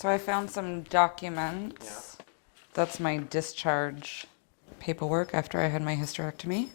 So I found some documents. That's my discharge paperwork after I had my hysterectomy.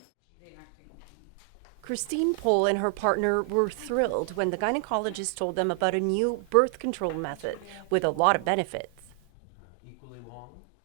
Christine Pohl and her partner were thrilled when the gynecologist told them about a new birth control method with a lot of benefits.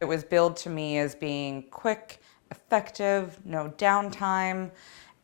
It was billed to me as being quick, effective, no downtime,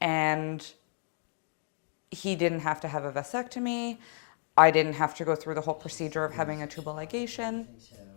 and he didn't have to have a vasectomy. I didn't have to go through the whole procedure of having a tubal ligation.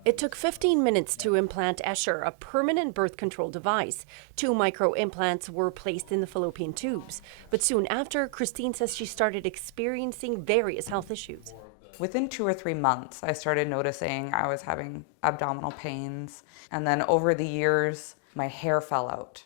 It took 15 minutes to implant Essure, a permanent birth control device. 2 micro implants were placed in the fallopian tubes. But soon after, Christine says she started experiencing various health issues. Within 2 or 3 months, I started noticing I was having abdominal pains. And then over the years, my hair fell out,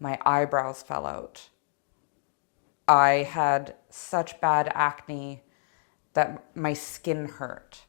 my eyebrows fell out. I had such bad acne that my skin hurt.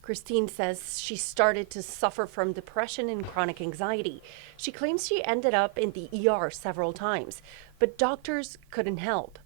Christine says she started to suffer from depression and chronic anxiety. She claims she ended up in the ER several times, but doctors couldn't help.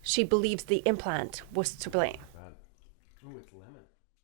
She believes the implant was to blame.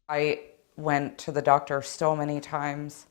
I went to the doctor so many times,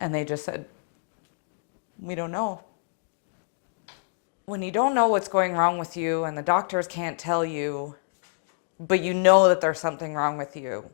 and they just said, "We don't know." When you don't know what's going wrong with you and the doctors can't tell you, but you know that there's something wrong with you,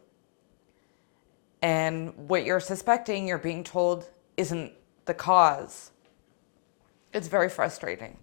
and what you're suspecting, you're being told isn't the cause, it's very frustrating.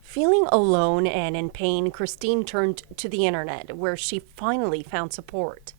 Feeling alone and in pain, Christine turned to the internet, where she finally found support.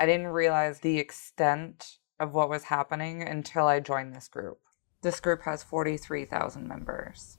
I didn't realize the extent of what was happening until I joined this group. This group has 43,000 members.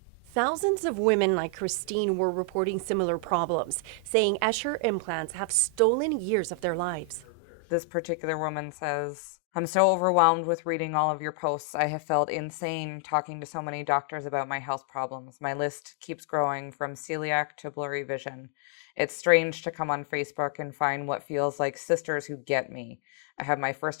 Thousands of women like Christine were reporting similar problems, saying Essure implants have stolen years of their lives. This particular woman says, "I'm so overwhelmed with reading all of your posts. I have felt insane talking to so many doctors about my health problems. My list keeps growing from celiac to blurry vision. It's strange to come on Facebook and find what feels like sisters who get me. I have my first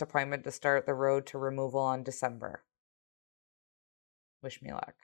appointment to start the road to removal on December. Wish me luck."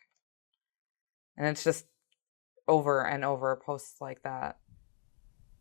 And it's just over and over posts like that.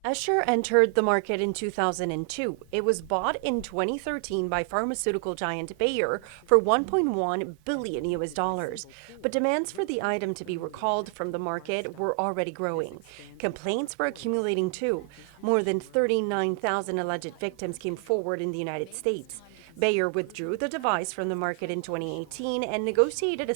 Essure entered the market in 2002. It was bought in 2013 by pharmaceutical giant Bayer for 1.1 billion US dollars. But demands for the item to be recalled from the market were already growing. Complaints were accumulating too. More than 39,000 alleged victims came forward in the United States. Bayer withdrew the device from the market in 2018 and negotiated a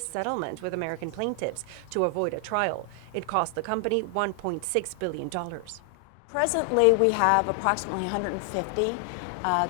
settlement with American plaintiffs to avoid a trial. It cost the company $1.6 billion. Presently, we have approximately 150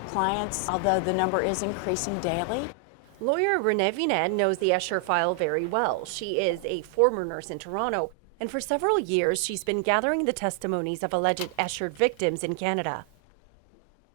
clients, although the number is increasing daily. Lawyer Renee Vinet knows the Essure file very well. She is a former nurse in Toronto, and for several years, she's been gathering the testimonies of alleged Essure victims in Canada.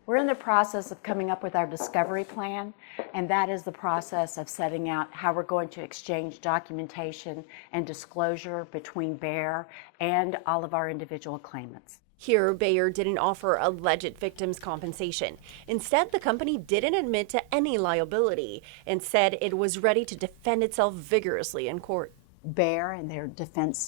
We're in the process of coming up with our discovery plan, and that is the process of setting out how we're going to exchange documentation and disclosure between Bayer and all of our individual claimants. Here, Bayer didn't offer alleged victims compensation. Instead, the company didn't admit to any liability and said it was ready to defend itself vigorously in court. Bayer and their defense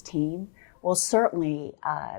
team will certainly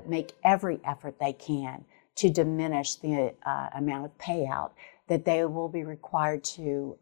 make every effort they can to diminish the amount of payout that they will be required to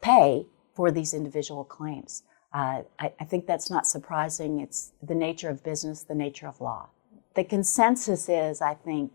pay for these individual claims. I think that's not surprising. It's the nature of business, the nature of law. The consensus is, I think,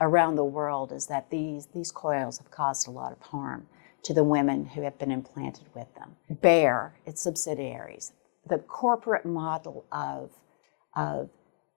around the world is that these coils have caused a lot of harm to the women who have been implanted with them. Bayer, its subsidiaries, the corporate model of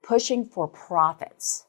pushing for profits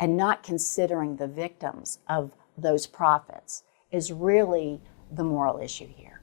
and not considering the victims of those profits is really the moral issue here.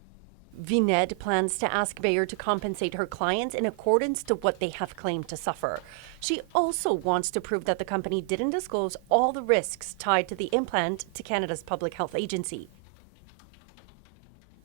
Vinet plans to ask Bayer to compensate her clients in accordance to what they have claimed to suffer. She also wants to prove that the company didn't disclose all the risks tied to the implant to Canada's public health agency.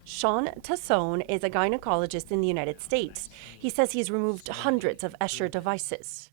Sean Tassone is a gynecologist in the United States. He says he's removed hundreds of Essure devices.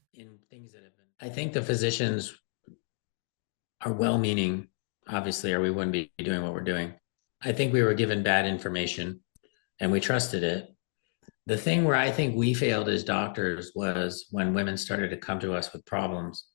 I think the physicians are well-meaning, obviously, or we wouldn't be doing what we're doing. I think we were given bad information and we trusted it. The thing where I think we failed as doctors was when women started to come to us with problems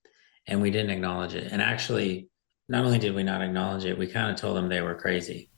and we didn't acknowledge it. And actually, not only did we not acknowledge it, we kind of told them they were crazy.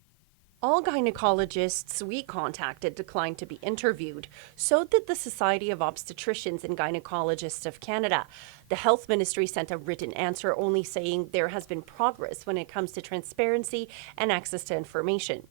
All gynecologists we contacted declined to be interviewed. So did the Society of Obstetricians and Gynecologists of Canada. The Health Ministry sent a written answer only saying there has been progress when it comes to transparency and access to information.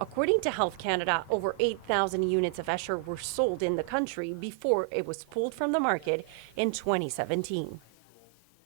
According to Health Canada, over 8,000 units of Essure were sold in the country before it was pulled from the market in 2017.